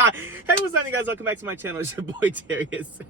Hey, what's up, you guys? Welcome back to my channel. It's your boy Darius,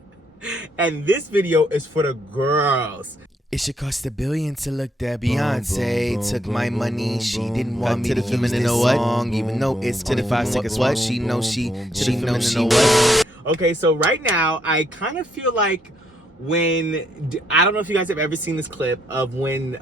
and this video is for the girls. It should cost $1 billion to look that Beyonce took my money. She didn't want me to use this song, even though it's to the 5 seconds. What she knows, she knows she what. Okay, so right now I kind of feel like when I don't know if you guys have ever seen this clip of when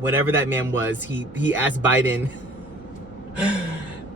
whatever that man was, he asked Biden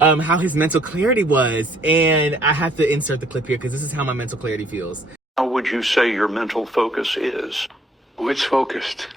how his mental clarity was, and I have to insert the clip here because this is how my mental clarity feels. How would you say your mental focus is? Oh, it's focused.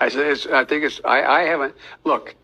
I haven't, look,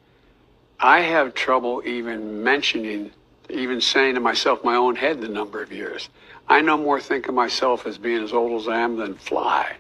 I have trouble even saying to myself my own head the number of years. I no more think of myself as being as old as I am than fly.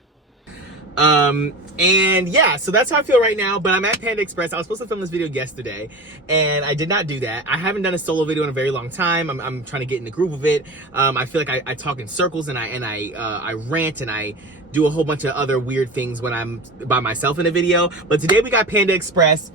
And yeah, so that's how I feel right now, but I'm at Panda Express. I was supposed to film this video yesterday, and I did not do that. I haven't done a solo video in a very long time. I'm trying to get in the groove of it. I feel like I talk in circles, and I rant, and I do a whole bunch of other weird things when I'm by myself in a video. But today we got Panda Express.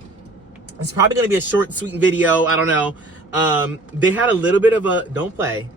It's probably gonna be a short, sweet video. I don't know. They had a little bit of a, don't play,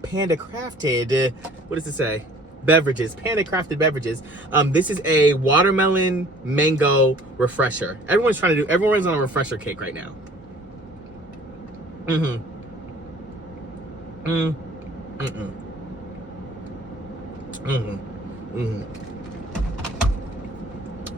Panda Crafted, what does it say? Beverages, Panda Crafted beverages. This is a watermelon mango refresher. Everyone's on a refresher kick right now.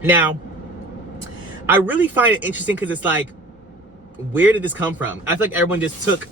Now, I really find it interesting because it's like, where did this come from? I feel like everyone just took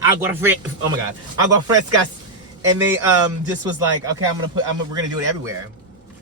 agua frescas, and they just was like, okay, we're gonna do it everywhere.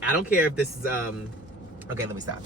I don't care if this is okay, let me stop.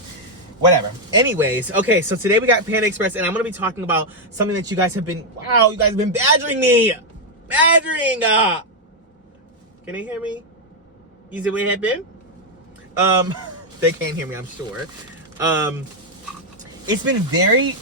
Whatever. Anyways, okay, so today we got Panda Express, and I'm gonna be talking about something that you guys have been, you guys have been badgering me. Badgering. Can they hear me? Is it what it had been? They can't hear me, I'm sure. It's been very,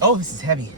this is heavy.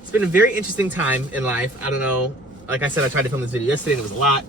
It's been a very interesting time in life. I don't know. Like I said, I tried to film this video yesterday and it was a lot.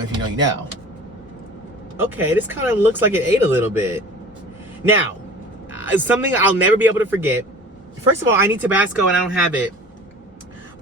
If you know, you know. Okay, this kind of looks like it ate a little bit. Now, something I'll never be able to forget. First of all, I need Tabasco and I don't have it.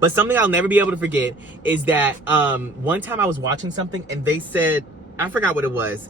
But something I'll never be able to forget is that one time I was watching something and they said, I forgot what it was.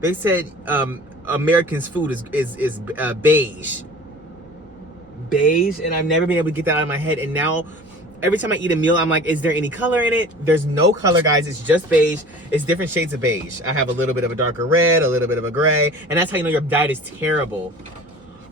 They said Americans' food is beige. Beige, and I've never been able to get that out of my head, and now every time I eat a meal I'm like, is there any color in it? There's no color, guys. It's just beige. It's different shades of beige. I have a little bit of a darker red, a little bit of a gray, and that's how you know your diet is terrible.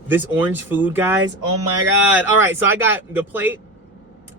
This orange food, guys, oh my god. All right, so I got the plate.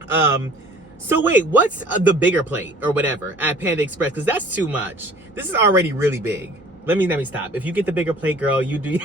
So wait, what's the bigger plate or whatever at Panda Express? Because that's too much. This is already really big. Let me stop. If you get the bigger plate, girl, you do.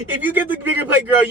If you get the bigger plate, girl,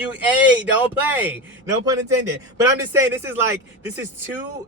don't play. No pun intended. But I'm just saying, this is two.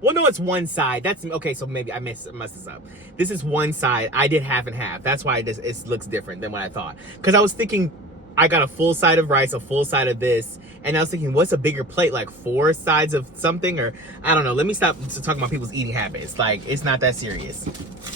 Well, no, it's one side. That's okay. So maybe I messed this up. This is one side. I did half and half. That's why it looks different than what I thought. Because I was thinking, I got a full side of rice, a full side of this, and I was thinking, what's a bigger plate? Like 4 sides of something, or I don't know. Let me stop talking about people's eating habits. Like, it's not that serious.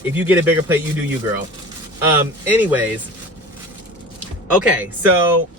If you get a bigger plate, you do you, girl. Anyways. Okay, so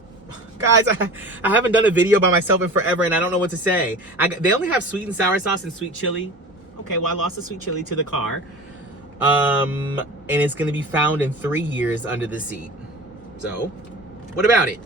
guys, I haven't done a video by myself in forever, and I don't know what to say. They only have sweet and sour sauce and sweet chili. Okay, well, I lost the sweet chili to the car. And it's gonna be found in 3 years under the seat. So, what about it?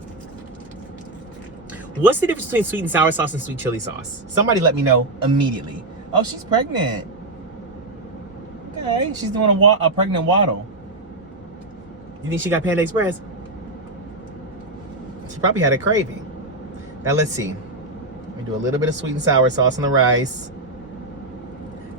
What's the difference between sweet and sour sauce and sweet chili sauce? Somebody let me know immediately. Oh, she's pregnant. Okay, she's doing a pregnant waddle. You think she got Panda Express? She probably had a craving. Now let's see. Let me do a little bit of sweet and sour sauce on the rice.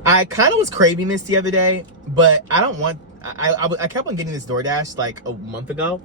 I kind of was craving this the other day, but I don't want. I kept on getting this DoorDash like a month ago.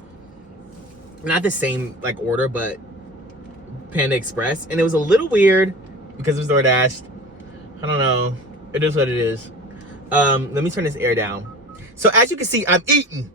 Not the same like order, but Panda Express, and it was a little weird because it was DoorDash. I don't know. It is what it is. Let me turn this air down. So as you can see, I'm eating,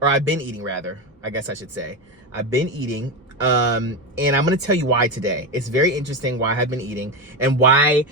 or I've been eating rather. I guess I should say. I've been eating, and I'm going to tell you why today. It's very interesting why I've been eating and why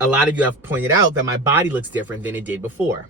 a lot of you have pointed out that my body looks different than it did before.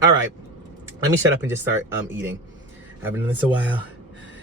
All right, let me shut up and just start eating. I haven't done this in a while.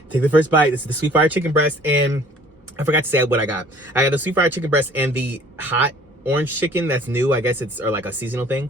Take the first bite. This is the sweet fried chicken breast, and I forgot to say what I got. I got the sweet fried chicken breast and the hot orange chicken that's new. I guess it's or like a seasonal thing.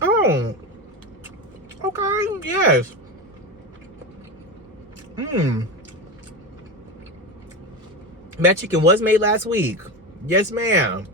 Oh, okay, yes. That chicken was made last week. Yes, ma'am.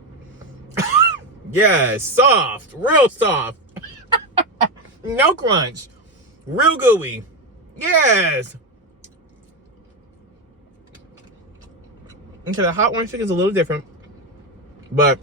Yes, soft, real soft. No crunch, real gooey. Yes. Okay, the hot orange chicken is a little different, but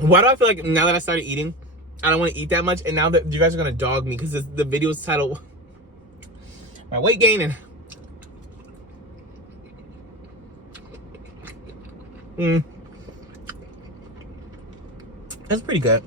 why do I feel like now that I started eating, I don't want to eat that much, and now that you guys are gonna dog me because the video is titled "My Weight Gain" and that's pretty good.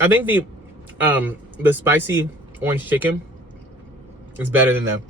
I think the spicy orange chicken is better than the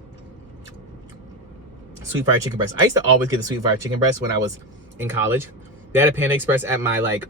sweet fried chicken breast. I used to always get the sweet fried chicken breast when I was in college. They had a Panda Express at my like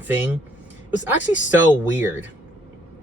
thing. It was actually so weird.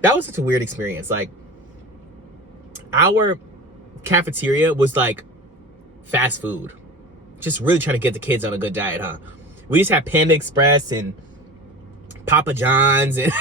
That was such a weird experience. Like, our cafeteria was like fast food. Just really trying to get the kids on a good diet, huh? We just had Panda Express and Papa John's and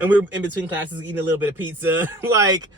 and we were in between classes eating a little bit of pizza. Like,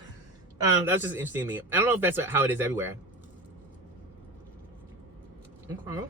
that's just interesting to me. I don't know if that's how it is everywhere. Okay.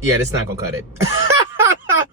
Yeah, this is not gonna cut it. I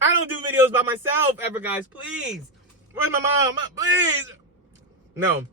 don't do videos by myself ever, guys. Please. Where's my mom? Please. No.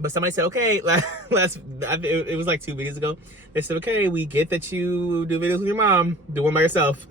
But somebody said, okay, it was like 2 videos ago. They said, okay, we get that you do videos with your mom. Do one by yourself.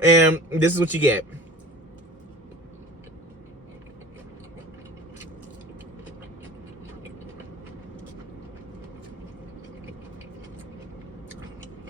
And this is what you get.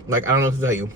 Like, I don't know what to tell you.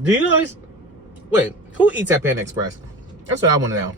Do you guys... Wait, who eats at Panda Express? That's what I want to know.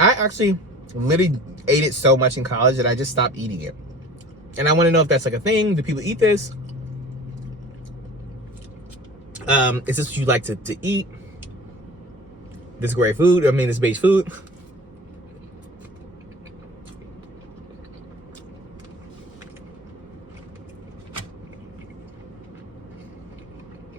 I actually literally ate it so much in college that I just stopped eating it. And I want to know if that's like a thing. Do people eat this? Is this what you like to eat? This great food? I mean, this beige food?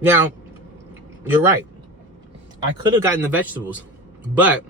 Now, you're right. I could have gotten the vegetables, but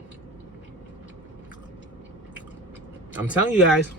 I'm telling you guys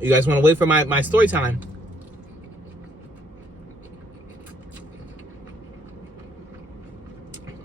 want to wait for my story time.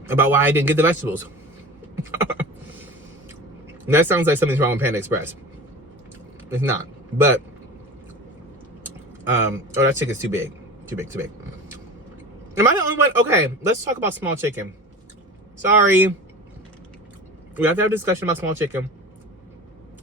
About why I didn't get the vegetables. That sounds like something's wrong with Panda Express. It's not. But, oh, that chicken's too big. Too big. Am I the only one? Okay, let's talk about small chicken. Sorry. We have to have a discussion about small chicken.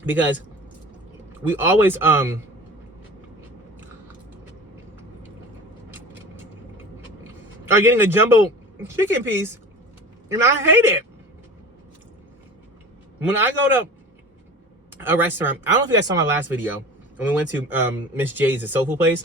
Because we always, are getting a jumbo chicken piece. And I hate it. When I go to a restaurant, I don't know if you guys saw my last video. When we went to Miss J's, the soul food place.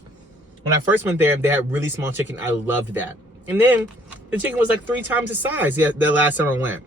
When I first went there, they had really small chicken. I loved that. And then the chicken was like 3 times the size. Yeah, the last time I went.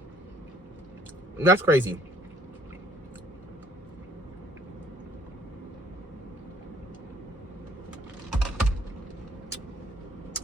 That's crazy.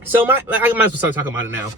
So I might as well start talking about it now.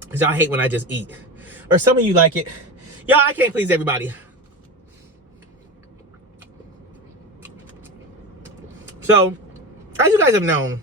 Because y'all hate when I just eat. Or some of you like it. Y'all, I can't please everybody. So, as you guys have known,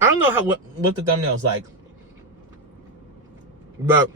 I don't know what the thumbnail's like, but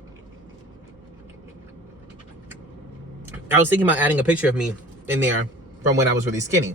I was thinking about adding a picture of me in there from when I was really skinny.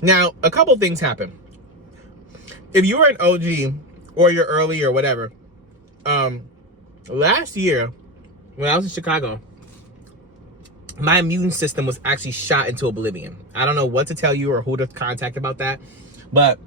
Now, a couple things happen. If you were an OG or you're early or whatever, Last year, when I was in Chicago, my immune system was actually shot into oblivion. I don't know what to tell you or who to contact about that, but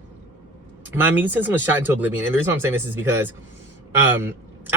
my immune system was shot into oblivion. And the reason why I'm saying this is because I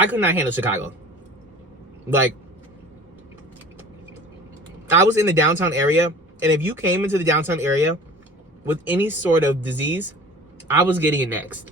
could not handle Chicago. Like, I was in the downtown area, and if you came into the downtown area with any sort of disease, I was getting it next.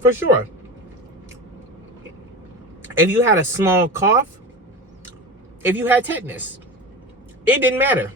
For sure. If you had a small cough, if you had tetanus, it didn't matter.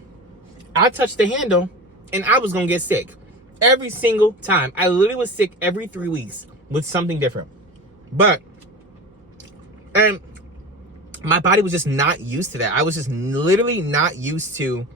I touched the handle and I was gonna get sick. Every single time. I literally was sick every 3 weeks with something different. And my body was just not used to that. I was just literally not used to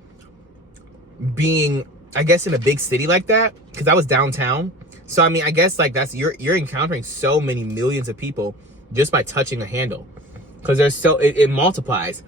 being, I guess, in a big city like that, because I was downtown. So I mean, I guess like that's, you're encountering so many millions of people just by touching a handle, because there's it multiplies.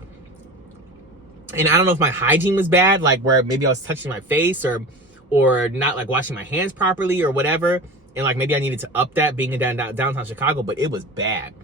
And I don't know if my hygiene was bad, like where maybe I was touching my face or not like washing my hands properly or whatever, and like maybe I needed to up that being in downtown Chicago, but it was bad.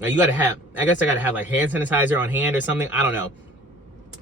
Now you gotta have, I guess I gotta have like hand sanitizer on hand or something, I don't know.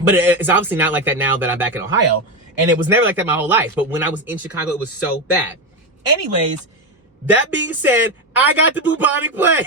But it's obviously not like that now that I'm back in Ohio, and it was never like that my whole life, but when I was in Chicago, it was so bad. Anyways, that being said, I got the bubonic plague.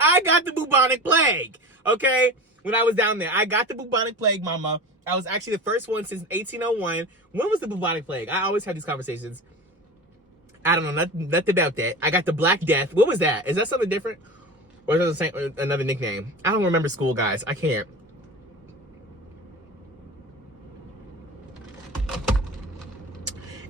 I got the bubonic plague, okay? When I was down there, I got the bubonic plague, mama. I was actually the first one since 1801. When was the bubonic plague? I always have these conversations. I don't know, nothing about that. I got the Black Death. What was that? Is that something different? Or is that the same, another nickname? I don't remember school, guys. I can't.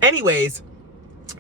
Anyways,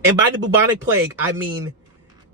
and by the bubonic plague, I mean,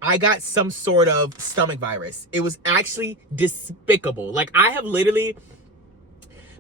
I got some sort of stomach virus. It was actually despicable. Like, I have literally,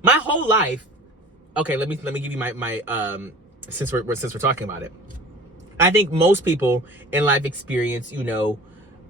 my whole life, okay, let me give you my since we're talking about it. I think most people in life experience, you know,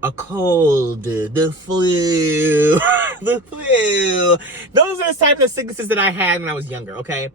a cold, the flu, the flu. Those are the types of sicknesses that I had when I was younger, okay?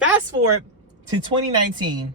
Fast forward to 2019.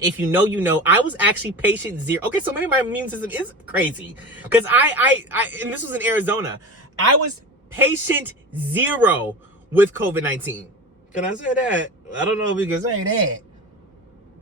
If you know, you know, I was actually patient zero. Okay, so maybe my immune system is crazy. Because I and this was in Arizona. I was patient zero with COVID-19. Can I say that? I don't know if we can say that.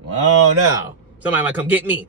Oh, no. Somebody might come get me.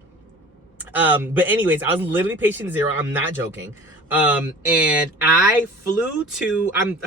But anyways, I was literally patient zero. I'm not joking. And I flew to, and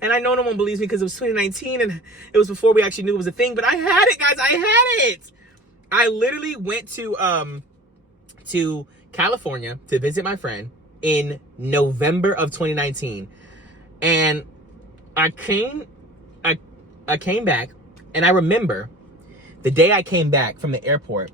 I know no one believes me because it was 2019 and it was before we actually knew it was a thing, but I had it, guys. I had it. I literally went to California to visit my friend in November of 2019. And I came back, and I remember the day I came back from the airport,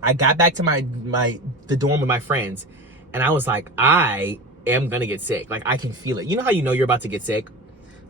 I got back to the dorm with my friends, and I was like, I am gonna get sick. Like, I can feel it. You know how you know you're about to get sick?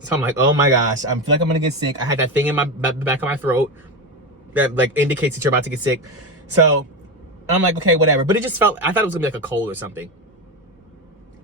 So I'm like, oh my gosh, I feel like I'm gonna get sick. I had that thing in the back of my throat that like indicates that you're about to get sick. So I'm like, okay, whatever. But it just felt, I thought it was gonna be like a cold or something.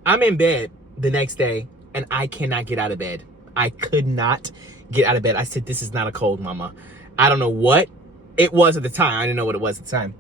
I'm in bed the next day and I cannot get out of bed. I could not get out of bed. I said, this is not a cold, mama. I don't know what it was at the time. I didn't know what it was at the time.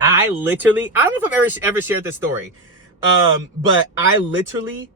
I don't know if I've ever shared this story. But I literally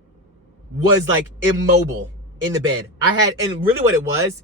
was like immobile in the bed. And really what it was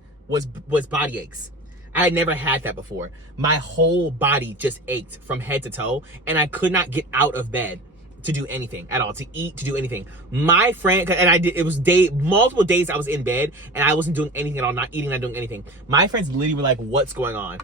body aches. I had never had that before. My whole body just ached from head to toe, and I could not get out of bed to do anything at all, to eat, to do anything. My friend, and it was multiple days I was in bed, and I wasn't doing anything at all, not eating, not doing anything. My friends literally were like, what's going on?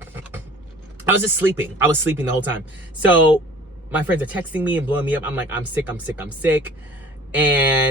I was just sleeping. I was sleeping the whole time. So my friends are texting me and blowing me up. I'm like, I'm sick. And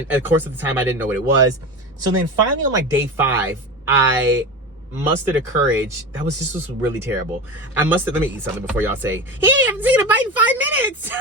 of course, at the time, I didn't know what it was. So then finally on like day 5, I mustered a courage. That was just really terrible. Let me eat something before y'all say, hey, I haven't taken a bite in 5 minutes.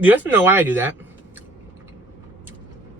You guys know why I do that.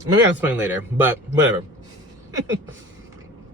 Maybe I'll explain later, but whatever.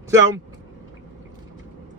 So,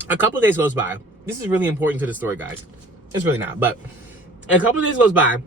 a couple of days goes by, this is really important to the story, guys. It's really not. But a couple of days goes by,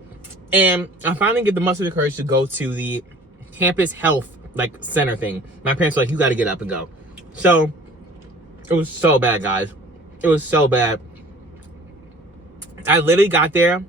and I finally get the muster of the courage to go to the campus health like center thing. My parents were like, you got to get up and go. So it was so bad, guys. It was so bad. I literally got there.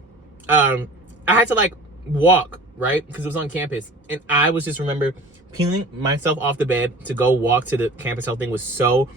I had to like walk, right? Because it was on campus. And I was just remember peeling myself off the bed to go walk to the campus health thing was so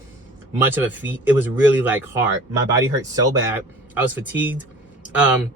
much of a feat. It was really like hard. My body hurt so bad. I was fatigued. And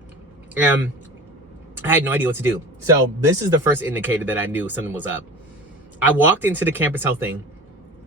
I had no idea what to do. So this is the first indicator that I knew something was up. I walked into the campus health thing.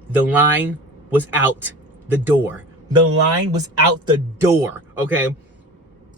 The line was out the door. The line was out the door, okay?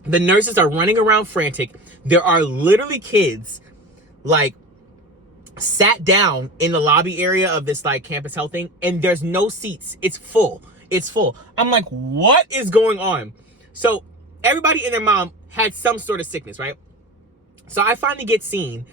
The nurses are running around frantic. There are literally kids, like, sat down in the lobby area of this, like, campus health thing, and there's no seats. It's full. It's full. I'm like, what is going on? So everybody and their mom had some sort of sickness, right? So I finally get seen,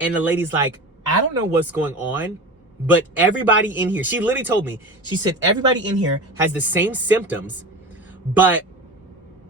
and the lady's like, I don't know what's going on, but everybody in here, she literally told me, she said, everybody in here has the same symptoms, but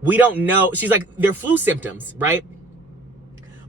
we don't know. She's like, they're flu symptoms, right?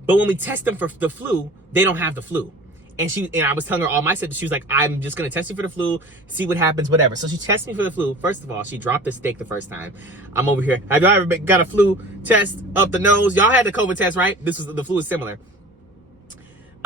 But when we test them for the flu, they don't have the flu. And I was telling her all my symptoms. She was like, I'm just going to test you for the flu, see what happens, whatever. So she tested me for the flu. First of all, she dropped the steak the first time. I'm over here. Have y'all ever got a flu test up the nose? Y'all had the COVID test, right? The flu is similar.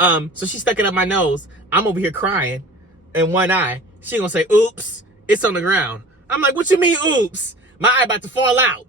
So she stuck it up my nose. I'm over here crying in one eye. She gonna say, oops, it's on the ground. I'm like, what you mean, oops? My eye about to fall out.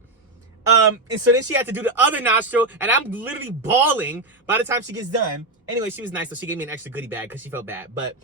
And so then she had to do the other nostril, and I'm literally bawling by the time she gets done. Anyway, she was nice, so she gave me an extra goodie bag because she felt bad. But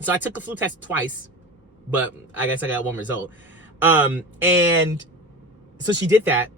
so I took the flu test twice, but I guess I got one result. And so she did that,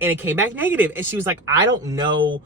and it came back negative. And she was like, I don't know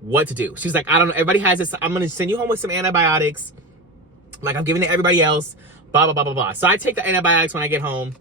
what to do. She was like, I don't know. Everybody has this. I'm going to send you home with some antibiotics. Like I'm giving it to everybody else. Blah, blah, blah, blah, blah. So I take the antibiotics when I get home.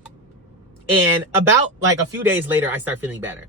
And about like a few days later, I start feeling better.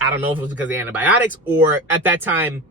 I don't know if it was because of the antibiotics or at that time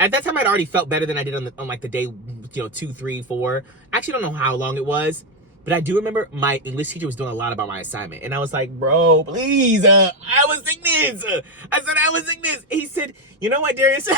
I'd already felt better than I did on like the day, 2, 3, 4. I actually don't know how long it was, but I do remember my English teacher was doing a lot about my assignment. And I was like, bro, please, I was sickness. I said, I was sickness. He said, you know what, Darius?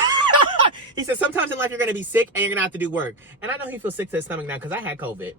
He said, sometimes in life you're going to be sick and you're going to have to do work. And I know he feels sick to his stomach now because I had COVID.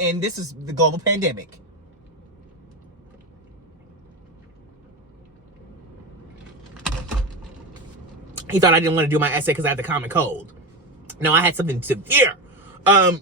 And this is the global pandemic. He thought I didn't want to do my essay because I had the common cold. No, I had something severe. Yeah,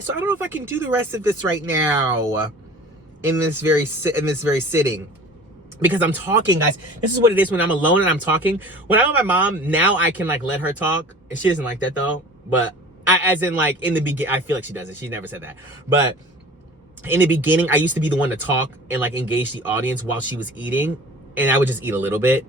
so I don't know if I can do the rest of this right now in this very sitting. Because I'm talking, guys. This is what it is when I'm alone and I'm talking. When I'm with my mom, now I can like let her talk. And she doesn't like that though. But as in like in the beginning, I feel like she doesn't. She never said that. But in the beginning, I used to be the one to talk and like engage the audience while she was eating. And I would just eat a little bit.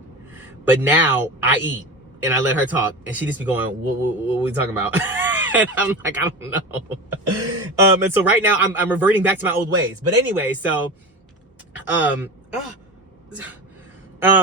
But now I eat and I let her talk, and she just be going, what are we talking about? And I'm like, I don't know. And so right now I'm reverting back to my old ways. But anyway, so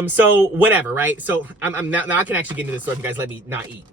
so whatever, right? So I'm now I can actually get into the story if you guys let me not eat.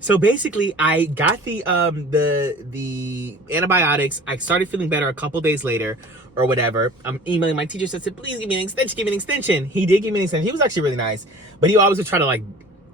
So basically I got the antibiotics. I started feeling better a couple days later or whatever. I'm emailing my teacher, said, please give me an extension. He did give me an extension. He was actually really nice, but he always would try to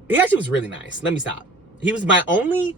he actually was really nice. Let me stop. He was my only,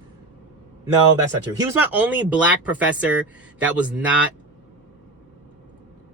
no, that's not true. He was my only black professor that was not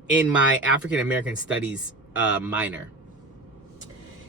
in my African American studies minor.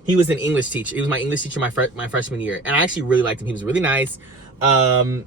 He was an English teacher. He was my English teacher my freshman year. And I actually really liked him. He was really nice. And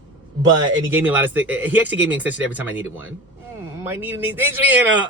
he gave me a lot of he actually gave me an extension every time I needed one. I need an extension.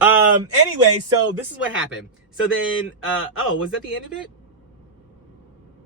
Anyway, so this is what happened. So then, was that the end of it?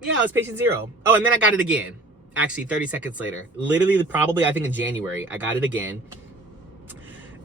Yeah, it was patient 0. Oh, and then I got it again. Actually, 30 seconds later. Literally, probably, I think in January, I got it again.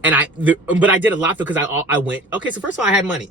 And but I did a lot though, because I went, okay, so first of all, I had money.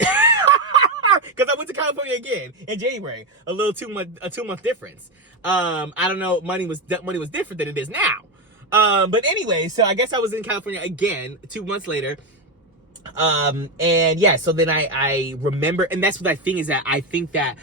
Because I went to California again in January. A 2-month difference. I don't know, money was different than it is now. But anyway, so I guess I was in California again 2 months later. And yeah, so then I remember, and that's what I think is that I think that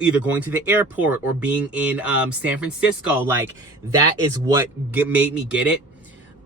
either going to the airport or being in San Francisco, like that is what made me get it.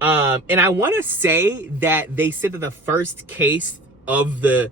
And I want to say that they said that the first case of the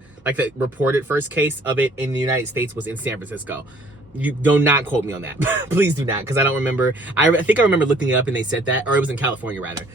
reported first case of it in the United States was in San Francisco. You do not quote me on that. Please do not, because I don't remember. I think I remember looking it up and they said that, or it was in California rather.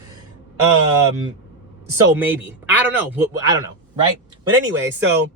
So maybe. I don't know. I don't know, right? But anyway, so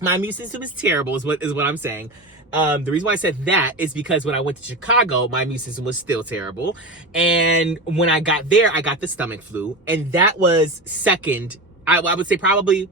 my immune system is terrible is what I'm saying. The reason why I said that is because when I went to Chicago, my immune system was still terrible. And when I got there, I got the stomach flu. And that was second. I would say probably,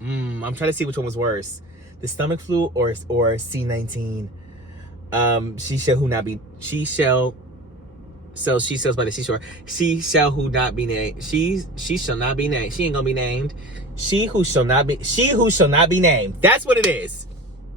I'm trying to see which one was worse. The stomach flu or C-19. She shall by the seashore. She shall who not be named. She shall not be named. She ain't gonna be named. She who shall not be named. That's what it is.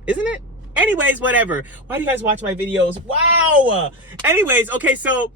Isn't it? Anyways, whatever. Why do you guys watch my videos? Wow. Anyways, okay, so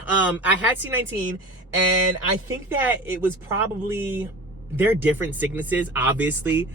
I had C-19, and I think that it was probably, they're different sicknesses, obviously,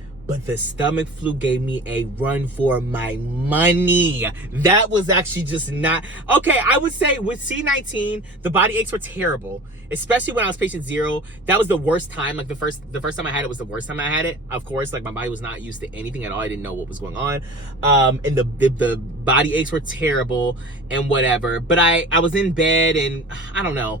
but the stomach flu gave me a run for my money. That was actually just not... Okay, I would say with C-19, the body aches were terrible, especially when I was patient 0. That was the worst time. Like the first time I had it was the worst time I had it. Of course, like my body was not used to anything at all. I didn't know what was going on. And the body aches were terrible and whatever. But I was in bed and I don't know.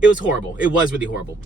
It was horrible. It was really horrible.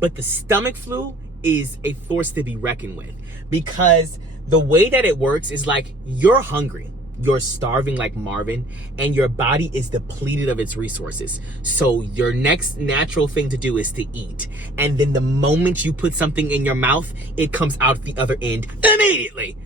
But the stomach flu is a force to be reckoned with, because the way that it works is like you're hungry, you're starving like Marvin, and your body is depleted of its resources. So your next natural thing to do is to eat. And then the moment you put something in your mouth, it comes out the other end immediately.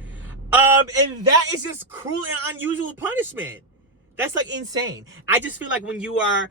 And that is just cruel and unusual punishment. That's like insane. I just feel like when you're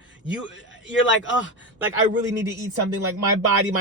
like, oh, like I really need to eat something. Like my body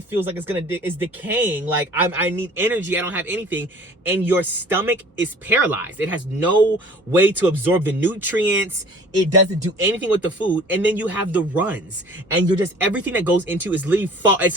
feels like it's decaying. Like I need energy. I don't have anything. And your stomach is paralyzed. It has no way to absorb the nutrients. It doesn't do anything with the food. And then you have the runs, and everything that goes into is literally free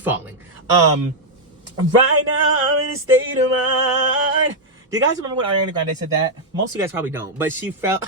falling. Right now I'm in a state of mind. Do you guys remember when Ariana Grande said that? Most of you guys probably don't, but she felt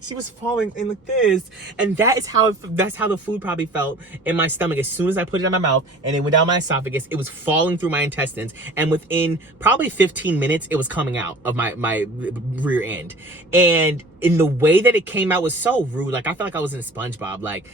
she was falling in like this, and that's how the food probably felt in my stomach. As soon as I put it in my mouth and it went down my esophagus, it was falling through my intestines, and within probably 15 minutes, it was coming out of my rear end. And in the way that it came out was so rude. Like I felt like I was in SpongeBob. Like,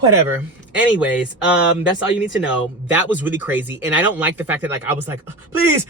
whatever. Anyways, that's all you need to know. That was really crazy. And I don't like the fact that like I was like, please,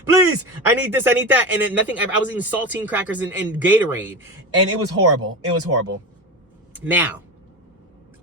I need this, I need that. And then nothing, I was eating saltine crackers and Gatorade. And it was horrible. It was horrible. Now,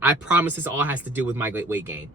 I promise this all has to do with my weight gain.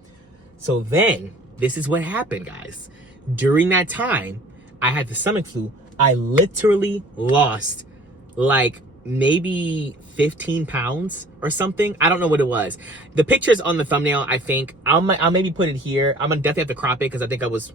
So then, this is what happened, guys. During that time, I had the stomach flu. I literally lost like maybe 15 pounds or something. I don't know what it was. The picture's on the thumbnail, I think. I'll maybe put it here. I'm gonna definitely have to crop it because I think I was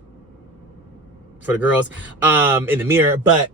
for the girls in the mirror. But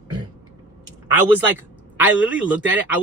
I was like, I literally looked at it. I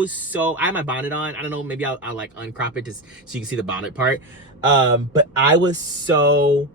had my bonnet on. I don't know, maybe I'll like uncrop it just so you can see the bonnet part. But I was so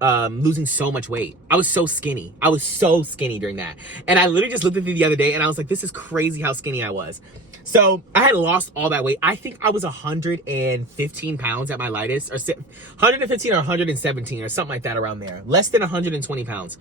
losing so much weight. I was so skinny. I was so skinny during that. And I literally just looked at it the other day and I was like, this is crazy how skinny I was. So I had lost all that weight. I think I was 115 pounds at my lightest, or 115 or 117 or something like that around there. Less than 120 pounds.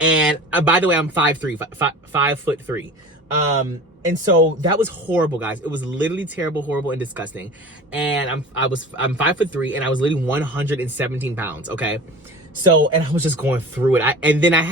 And by the way, I'm 5'3", 5'3". And so that was horrible, guys. It was literally terrible, horrible, and disgusting. And I'm 5'3", and I was literally 117 pounds. Okay. So, and I was just going through it. And then I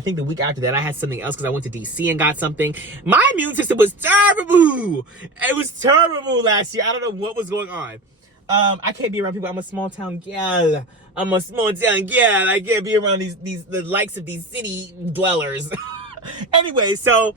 think the week after that, I had something else because I went to DC and got something. My immune system was terrible. It was terrible last year. I don't know what was going on. I can't be around people. I'm a small town gal. I can't be around the likes of these city dwellers. Anyway, so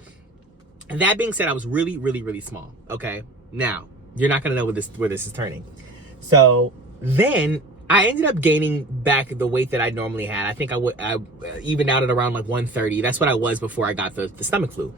that being said, I was really, really, really small. Okay. Now, you're not going to know where this is turning. So then I ended up gaining back the weight that I normally had. I think I evened out at around like 130. That's what I was before I got the stomach flu.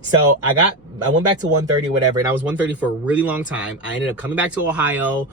So I went back to 130 or whatever, and I was 130 for a really long time. I ended up coming back to Ohio.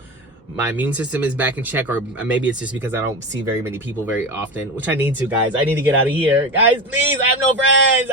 My immune system is back in check, or maybe it's just because I don't see very many people very often, which I need to, guys. I need to get out of here. Guys, please, I have no friends.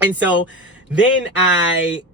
And so then I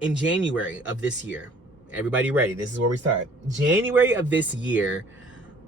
in January of this year, everybody ready? This is where we start. January of this year,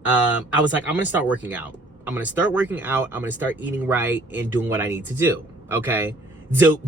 I was like, I'm gonna start working out. I'm gonna start working out. I'm gonna start eating right and doing what I need to do. Okay, do.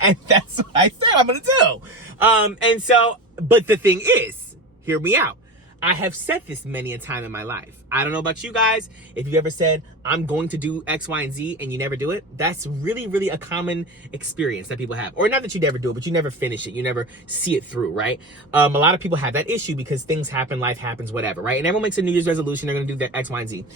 And that's what I said I'm gonna do. And so, but the thing is, hear me out. I have said this many a time in my life. I don't know about you guys. If you've ever said, I'm going to do X, Y, and Z, and you never do it, that's really, really a common experience that people have. Or not that you never do it, but you never finish it. You never see it through, right? A lot of people have that issue because things happen, life happens, whatever, right? And everyone makes a New Year's resolution. They're going to do the X, Y, and Z.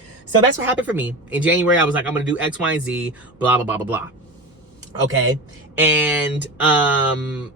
So that's what happened for me. In January, I was like, I'm going to do X, Y, and Z, blah, blah, blah, blah, blah. Okay. And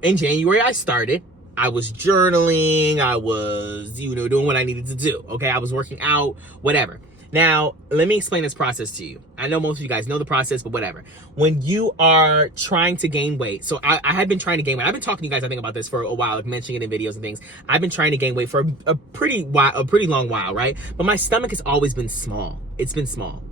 in January, I started. I was journaling, I was, doing what I needed to do, okay? I was working out, whatever. Now, let me explain this process to you. I know most of you guys know the process, but whatever. When you are trying to gain weight, so I had been trying to gain weight. I've been talking to you guys, I think, about this for a while, like mentioning it in videos and things. I've been trying to gain weight for a pretty long while, right? But my stomach has always been small. It's been small.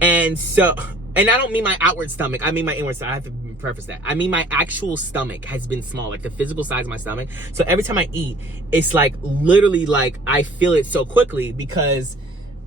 And so, and I don't mean my outward stomach, I mean my inward stomach. I have to preface that. I mean my actual stomach has been small, like the physical size of my stomach. So every time I eat, it's like literally like I feel it so quickly, because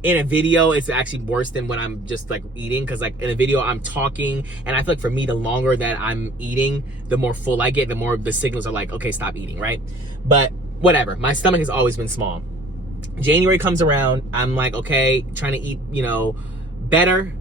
in a video, it's actually worse than when I'm just like eating, because like in a video, I'm talking, and I feel like for me, the longer that I'm eating, the more full I get, the more the signals are like, okay, stop eating, right? But whatever, my stomach has always been small. January comes around, I'm like, okay, trying to eat, better,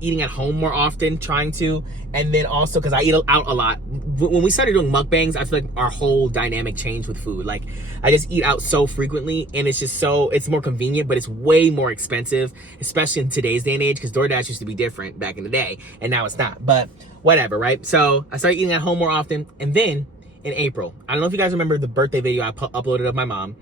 eating at home more often, trying to, and then also because I eat out a lot. When we started doing mukbangs, I feel like our whole dynamic changed with food. Like, I just eat out so frequently, and it's just it's more convenient, but it's way more expensive, especially in today's day and age, because DoorDash used to be different back in the day, and now it's not, but whatever, right? So I started eating at home more often, and then in April, I don't know if you guys remember the birthday video I uploaded of my mom.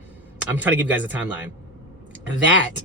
I'm trying to give you guys a timeline. That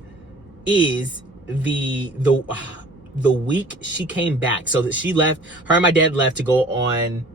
is the week she came back. So that she left, her and my dad left to go on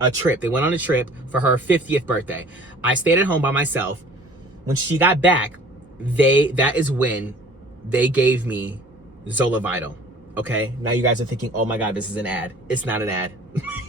a trip. They went on a trip for her 50th birthday. I stayed at home by myself. When she got back, that is when they gave me Zola Vital. Okay, now you guys are thinking, oh my God, this is an ad. It's not an ad.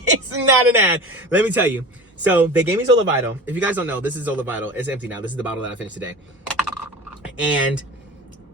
It's not an ad. Let me tell you. So they gave me Zola Vital. If you guys don't know, this is Zola Vital. It's empty now. This is the bottle that I finished today. And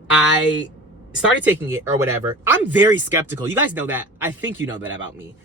I started taking it or whatever. I'm very skeptical. You guys know that. I think you know that about me.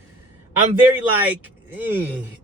I'm very like,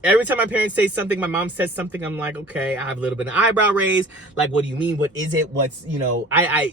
every time my parents say something, my mom says something, I'm like, okay, I have a little bit of eyebrow raise. Like, what do you mean? What is it? What's, I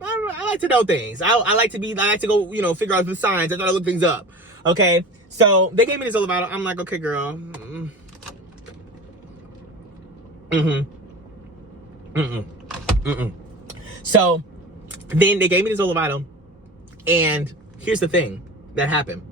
like to know things. I like to go, figure out the signs. I thought I look things up. Okay. So they gave me this Zola Vital. I'm like, okay, girl. So then they gave me the Zola Vital, and here's the thing that happened.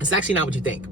It's actually not what you think.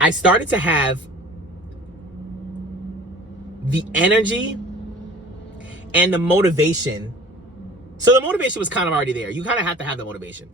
I started to have the energy and the motivation. So the motivation was kind of already there. You kind of have to have the motivation.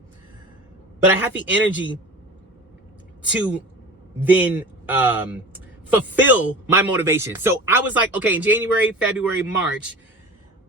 But I had the energy to then fulfill my motivation. So I was like, okay, in January, February, March,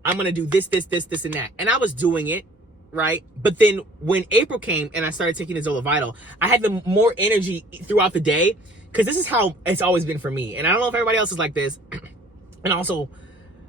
I'm going to do this, and that. And I was doing it, right? But then when April came and I started taking the Zola Vital, I had the more energy throughout the day, because this is how it's always been for me. And I don't know if everybody else is like this. And also,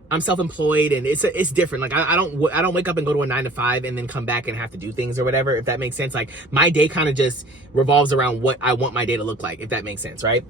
I'm self-employed, and it's different. Like, I don't wake up and go to a 9 to 5 and then come back and have to do things or whatever, if that makes sense. Like, my day kind of just revolves around what I want my day to look like, if that makes sense, right?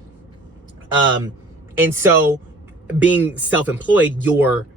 And so being self-employed, your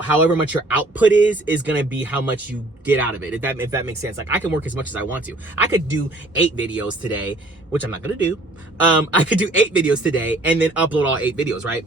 however much your output is going to be how much you get out of it, if that makes sense. Like, I can work as much as I want to. I could do 8 videos today, which I'm not going to do. I could do 8 videos today and then upload all 8 videos, right?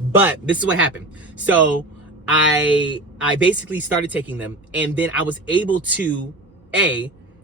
But this is what happened. So I basically started taking them, and then I was able to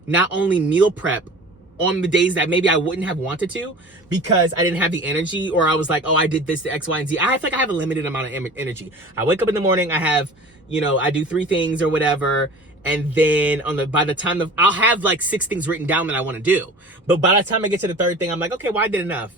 not only meal prep on the days that maybe I wouldn't have wanted to, because I didn't have the energy, or I was like, oh, I did this to X, Y, and Z. I feel like I have a limited amount of energy. I wake up in the morning, I have, I do 3 things or whatever, and then by the time I'll have like 6 things written down that I want to do. But by the time I get to the 3rd thing, I'm like, okay, well, I did enough,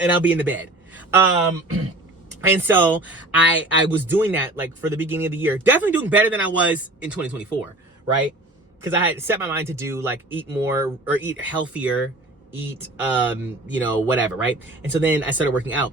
and I'll be in the bed. And so I was doing that like for the beginning of the year, definitely doing better than I was in 2024, right? Because I had set my mind to do like eat more or eat healthier eat, you know, whatever, right? And so then I started working out.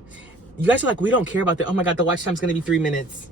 You guys are like, we don't care about that. Oh my God, the watch time's gonna be 3 minutes.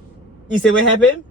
You say what happened?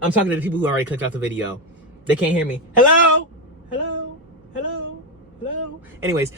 I'm talking to the people who already clicked off the video. They can't hear me. Hello? Hello? Hello? Hello? Anyways,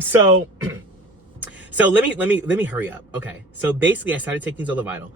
so let me hurry up. Okay. So basically I started taking Zola Vital.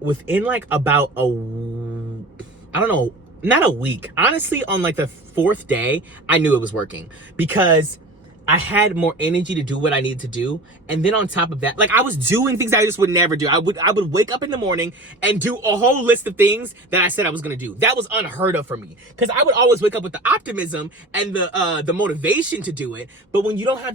Within like about I don't know, not a week. Honestly, on like the 4th day, I knew it was working because I had more energy to do what I needed to do. And then on top of that, like I was doing things I just would never do. I would wake up in the morning and do a whole list of things that I said I was going to do. That was unheard of for me because I would always wake up with the optimism and the motivation to do it. But when you don't have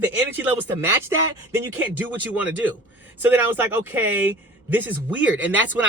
the energy levels to match that, then you can't do what you want to do. So then I was like, okay, this is weird. And that's when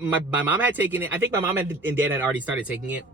my mom had taken it. I think my mom and dad had already started taking it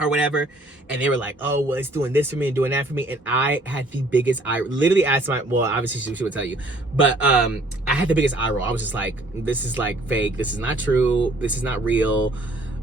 or whatever, and they were like, oh, well, it's doing this for me and doing that for me. And I had the biggest literally asked well, obviously she would tell you, but I had the biggest eye roll. I was just like, this is like fake, this is not true, this is not real.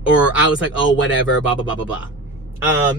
Or I was like, oh, whatever, blah blah blah blah blah.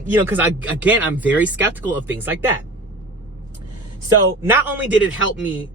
You know, because I'm very skeptical of things like that. So not only did it help me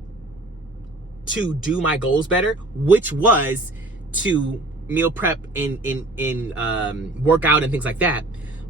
to do my goals better, which was to meal prep and work out and things like that,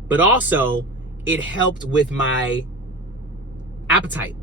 but also it helped with my appetite.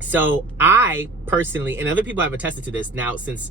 So I personally, and other people have attested to this now since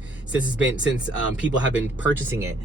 people have been purchasing it.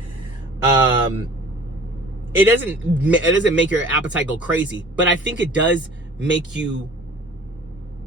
It doesn't make your appetite go crazy, but I think it does make you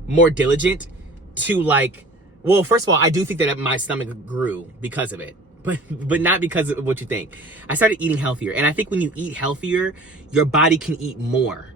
more diligent to like, well, first of all, I do think that my stomach grew because of it. But not because of what you think. I started eating healthier. And I think when you eat healthier, your body can eat more.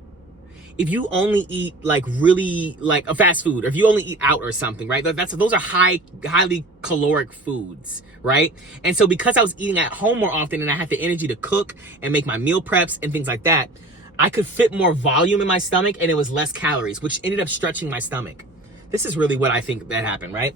If you only eat like really like a fast food, or if you only eat out or something, right? Those are highly caloric foods, right? And so because I was eating at home more often and I had the energy to cook and make my meal preps and things like that, I could fit more volume in my stomach and it was less calories, which ended up stretching my stomach. This is really what I think that happened, right?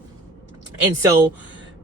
And so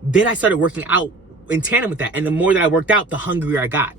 then I started working out in tandem with that, and the more that I worked out, the hungrier I got.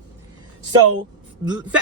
So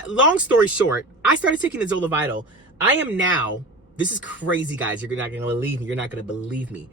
long story short, I started taking the Zola Vital. I am now, this is crazy, guys, you're not gonna believe me,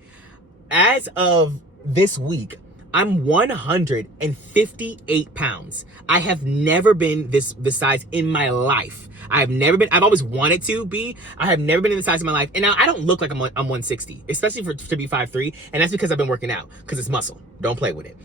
as of this week, I'm 158 pounds. I have never been this size in my life. I've always wanted to be. I have never been in the size of my life. And now I don't look like I'm 160, especially to be 5'3". And that's because I've been working out, because it's muscle. Don't play with it.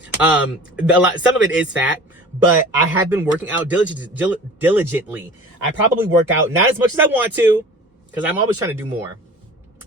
Some of it is fat, but I have been working out diligently. I probably work out not as much as I want to, because I'm always trying to do more.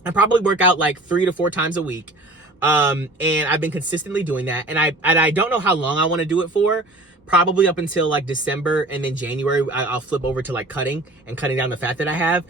I probably work out like 3 to 4 times a week. And I've been consistently doing that. And I don't know how long I want to do it for. Probably up until like December, and then January I'll flip over to like cutting down the fat that I have.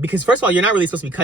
Because first of all, you're not really supposed to be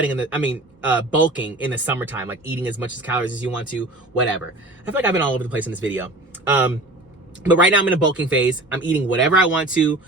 bulking in the summertime, like eating as much as calories as you want to, whatever. I feel like I've been all over the place in this video. But right now I'm in a bulking phase. I'm eating whatever I want to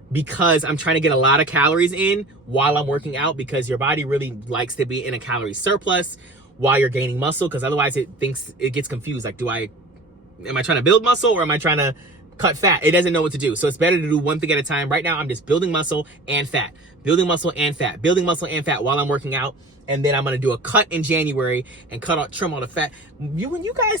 because I'm trying to get a lot of calories in while I'm working out, because your body really likes to be in a calorie surplus while you're gaining muscle, because otherwise it gets confused. Like, am I trying to build muscle or am I trying to cut fat? It doesn't know what to do. So it's better to do one thing at a time. Right now, I'm just building muscle and fat, building muscle and fat, building muscle and fat while I'm working out. And then I'm going to do a cut in January and trim all the fat. When you guys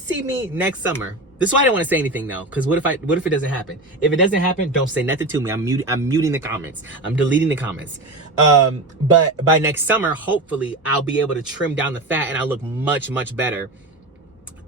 see me next summer, this is why I don't want to say anything though. Because what if it doesn't happen? If it doesn't happen, don't say nothing to me. I'm muting the comments. I'm deleting the comments. But by next summer, hopefully I'll be able to trim down the fat and I'll look much, much better.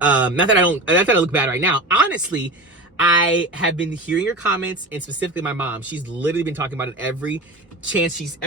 Not that I look bad right now. Honestly, I have been hearing your comments, and specifically my mom. She's literally been talking about it every chance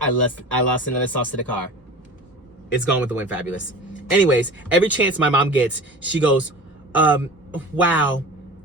I lost another sauce to the car. It's gone with the wind, fabulous. Anyways, every chance my mom gets, she goes, wow,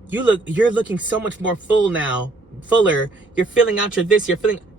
you're looking so much more fuller. You're filling out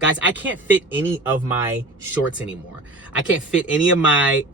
guys, I can't fit any of my shorts anymore. I can't fit any of my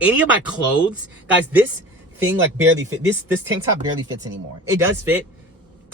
clothes. Guys, this thing like barely fit. This tank top barely fits anymore. It does fit,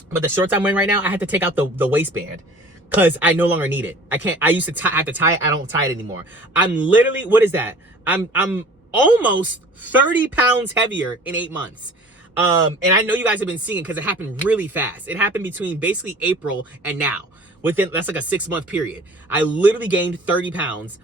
but the shorts I'm wearing right now, I had to take out the waistband because I no longer need it. I used to have to tie it. I don't tie it anymore. I'm literally, what is that? I'm almost 30 pounds heavier in 8 months. And I know you guys have been seeing it because it happened really fast. It happened between basically April and now. That's like a 6-month period. I literally gained 30 pounds.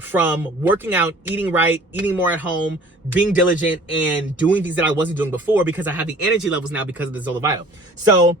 from working out, eating right, eating more at home, being diligent, and doing things that I wasn't doing before because I have the energy levels now because of the Zola Vital. So,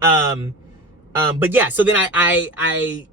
but yeah, so then I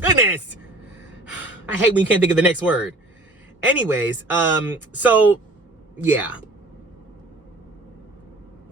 goodness, I hate when you can't think of the next word. Anyways, so yeah,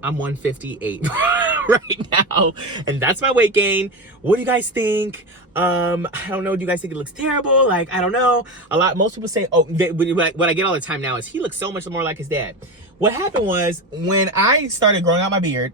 I'm 158 right now, and that's my weight gain. What do you guys think? I don't know. Do you guys think it looks terrible? Like, I don't know. Most people say, oh, what I get all the time now is he looks so much more like his dad. What happened was when I started growing out my beard,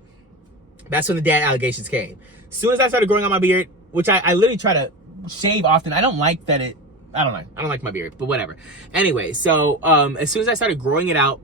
that's when the dad allegations came. As soon as I started growing out my beard, which I literally try to shave often. I don't like that I don't know. I don't like my beard, but whatever. Anyway, so as soon as I started growing it out,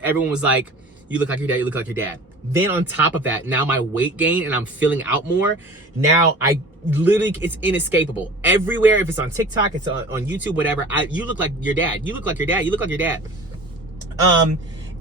everyone was like, you look like your dad, you look like your dad. Then on top of that, now my weight gain and I'm filling out more. Now I literally, it's inescapable. Everywhere, if it's on TikTok, it's on YouTube, whatever, you look like your dad. You look like your dad. You look like your dad.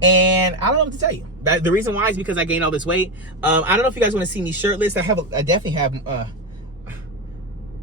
And I don't know what to tell you. The reason why is because I gained all this weight. I don't know if you guys want to see me shirtless. I definitely have,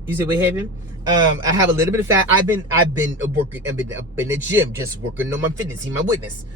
you said what happened? I have a little bit of fat. I've been working, I've been up in the gym, just working on my fitness. See my witness.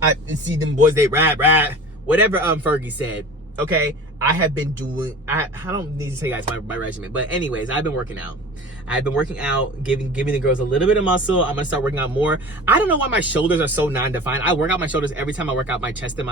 I see them boys, they ride, whatever Fergie said. Okay, I have been doing, I don't need to tell you guys my regimen, but anyways, I've been working out. I've been working out, giving the girls a little bit of muscle. I'm gonna start working out more. I don't know why my shoulders are so non-defined. I work out my shoulders every time I work out my chest and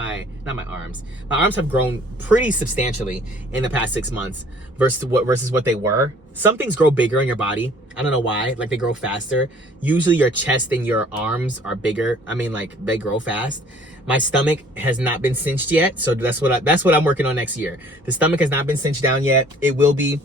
not my arms. My arms have grown pretty substantially in the past 6 months versus what they were. Some things grow bigger in your body. I don't know why, like they grow faster. Usually your chest and your arms are bigger. I mean, like they grow fast. My stomach has not been cinched yet, so that's what I'm working on next year. The stomach has not been cinched down yet. It will be.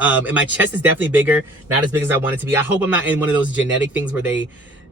And my chest is definitely bigger, not as big as I want it to be. I hope I'm not in one of those genetic things where you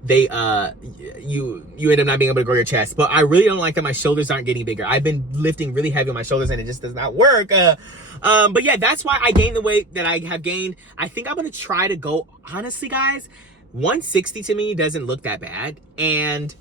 end up not being able to grow your chest. But I really don't like that my shoulders aren't getting bigger. I've been lifting really heavy on my shoulders and it just does not work. But yeah, that's why I gained the weight that I have gained. I think I'm gonna try to go, honestly guys, 160 to me doesn't look that bad. And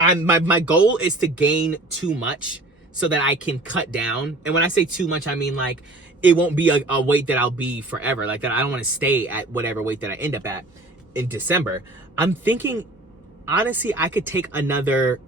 my goal is to gain too much so that I can cut down. And when I say too much, I mean like it won't be a weight that I'll be forever. Like that I don't want to stay at whatever weight that I end up at in December. I'm thinking, honestly, I could take another,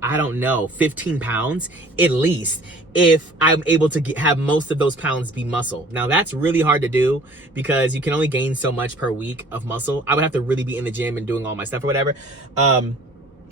I don't know, 15 pounds at least if I'm able to have most of those pounds be muscle. Now that's really hard to do because you can only gain so much per week of muscle. I would have to really be in the gym and doing all my stuff or whatever.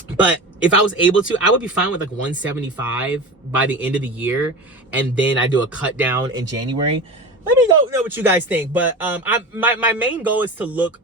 But if I was able to, I would be fine with like 175 by the end of the year. And then I do a cut down in January. Let me know what you guys think. But my main goal is to look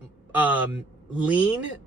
leaner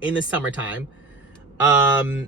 in the summertime. I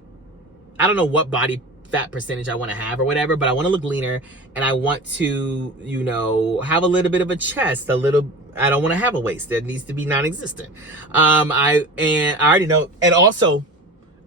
don't know what body fat percentage I want to have or whatever, but I want to look leaner and I want to, you know, have a little bit of a chest, I don't want to have a waist that needs to be non-existent. I already know, and also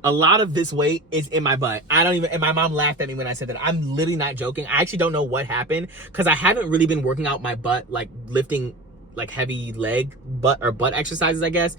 a lot of this weight is in my butt. And my mom laughed at me when I said that. I'm literally not joking. I actually don't know what happened because I haven't really been working out my butt, like lifting like heavy butt exercises, I guess,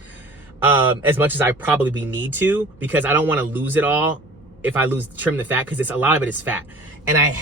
as much as I probably need to, because I don't want to lose it all if I trim the fat, because a lot of it is fat. And I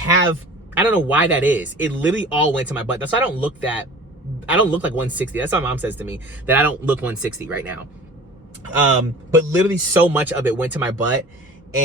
don't know why that is. It literally all went to my butt. That's why I don't look like 160. That's what my mom says to me, that I don't look 160 right now. But literally so much of it went to my butt, or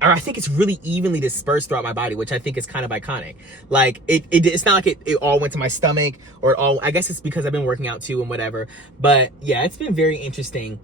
I think it's really evenly dispersed throughout my body, which I think is kind of iconic. Like it's not like it all went to my stomach I guess it's because I've been working out too and whatever. But yeah, it's been very interesting,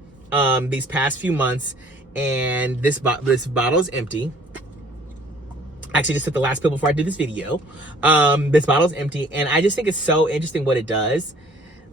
these past few months. And this bottle is empty. Actually just took the last pill before I did this video. This bottle is empty, and I just think it's so interesting what it does.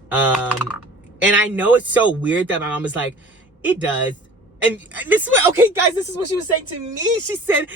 And I know it's so weird that my mom is like, it does. And this is what, okay guys, this is what she was saying to me. She said,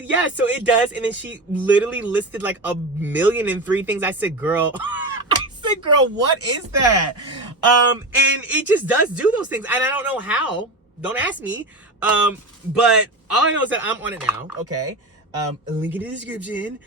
yeah, so it does. And then she literally listed like 1,000,003 things. I said, girl, what is that? And it just does do those things. And I don't know how. Don't ask me. But all I know is that I'm on it now. Okay. Link in the description.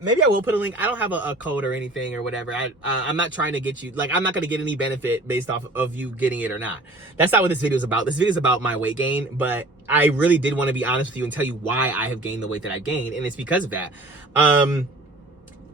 Maybe I will put a link. I don't have a code or anything or whatever. I'm not trying to get you, like, I'm not going to get any benefit based off of you getting it or not. That's not what this video is about. This video is about my weight gain, but I really did want to be honest with you and tell you why I have gained the weight that I gained, and it's because of that.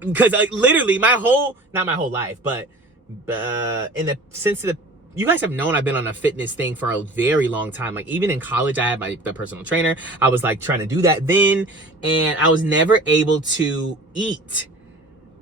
Because literally not my whole life, but in the sense of you guys have known I've been on a fitness thing for a very long time. Like, even in college, I had the personal trainer. I was like trying to do that then, and I was never able to eat.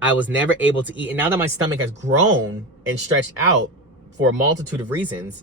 And now that my stomach has grown and stretched out for a multitude of reasons,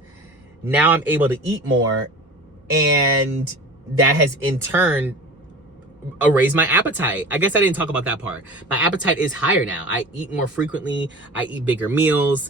now I'm able to eat more, and that has in turn raised my appetite. I guess I didn't talk about that part. My appetite is higher now. I eat more frequently. I eat bigger meals.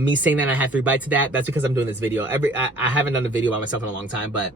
Me saying that I had 3 bites of that's because I'm doing this video. I haven't done a video by myself in a long time, but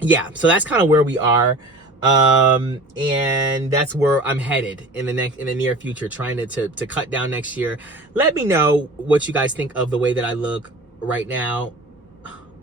yeah, so that's kind of where we are. And that's where I'm headed in the near future, trying to cut down next year. Let me know what you guys think of the way that I look right now.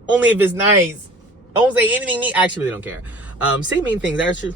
Only if it's nice. Don't say anything mean. Actually, really don't care. Say mean things. That's true.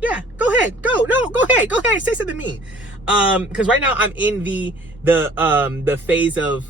Yeah, go ahead. Go ahead. Say something mean. Because right now I'm in the phase of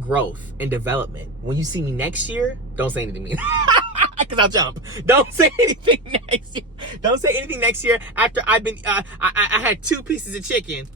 growth and development. When you see me next year, don't say anything mean. Because I'll jump. Don't say anything next year. Don't say anything next year after I've been, I had 2 pieces of chicken,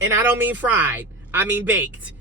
and I don't mean fried, I mean baked.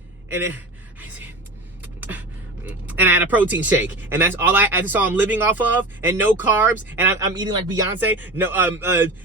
And I had a protein shake, and that's all I'm living off of, and no carbs, and I'm eating like Beyonce.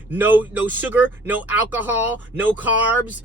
No sugar, no alcohol, no carbs.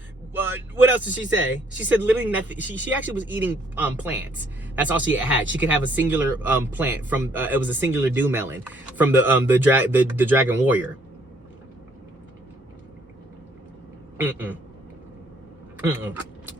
What else did she say? She said literally nothing. She actually was eating plants. That's all she had. She could have a singular plant from it was a singular dew melon from the Dragon Warrior.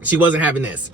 She wasn't having this.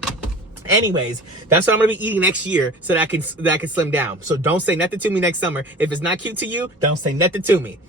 Anyways, that's what I'm gonna be eating next year so that I can slim down. So don't say nothing to me next summer. If it's not cute to you, don't say nothing to me.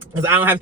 Because I don't have,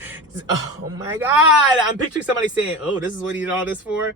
oh my God. I'm picturing somebody saying, oh, this is what he did all this for.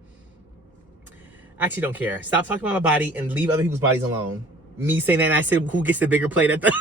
I actually don't care. Stop talking about my body and leave other people's bodies alone. Me saying that, and I said, who gets the bigger plate at the...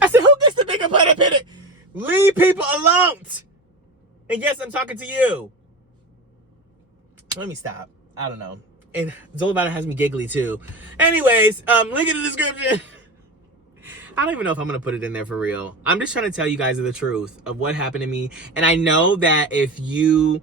I said, who gets the bigger plate at Pivot? Leave people alone. And yes, I'm talking to you. Let me stop. I don't know. And Zola has me giggly too. Anyways, link in the description. I don't even know if I'm going to put it in there for real. I'm just trying to tell you guys the truth of what happened to me. And I know that if you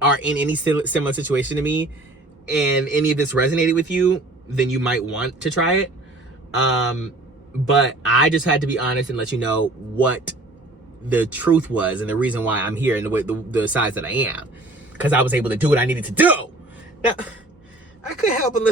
are in any similar situation to me and any of this resonated with you, then you might want to try it. But I just had to be honest and let you know what the truth was and the reason why I'm here and the size that I am. Because I was able to do what I needed to do. Now, I couldn't help but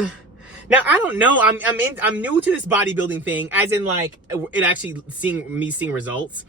now I don't know. I'm new to this bodybuilding thing, as in like it actually seeing results.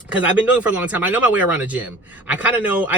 Because I've been doing it for a long time. I know my way around a gym. I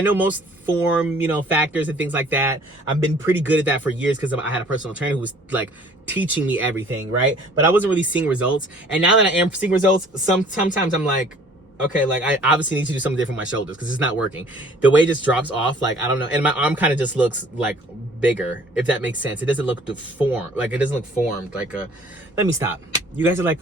know most form, factors and things like that. I've been pretty good at that for years because I had a personal trainer who was like teaching me everything, right? But I wasn't really seeing results. And now that I am seeing results, sometimes I'm like, okay, like I obviously need to do something different with my shoulders because it's not working. The weight just drops off, like, I don't know. And my arm kind of just looks like bigger, if that makes sense. It doesn't look deformed. Like, it doesn't look formed. Like, let me stop. You guys are like,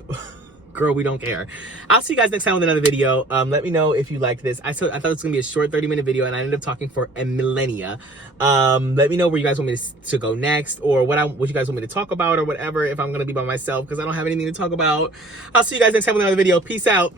girl, we don't care. I'll see you guys next time with another video. Let me know if you liked this. I thought it was gonna be a short 30-minute video, and I ended up talking for a millennia. Let me know where you guys want me to go next, or what you guys want me to talk about, or whatever, if I'm gonna be by myself, because I don't have anything to talk about. I'll see you guys next time with another video. Peace out.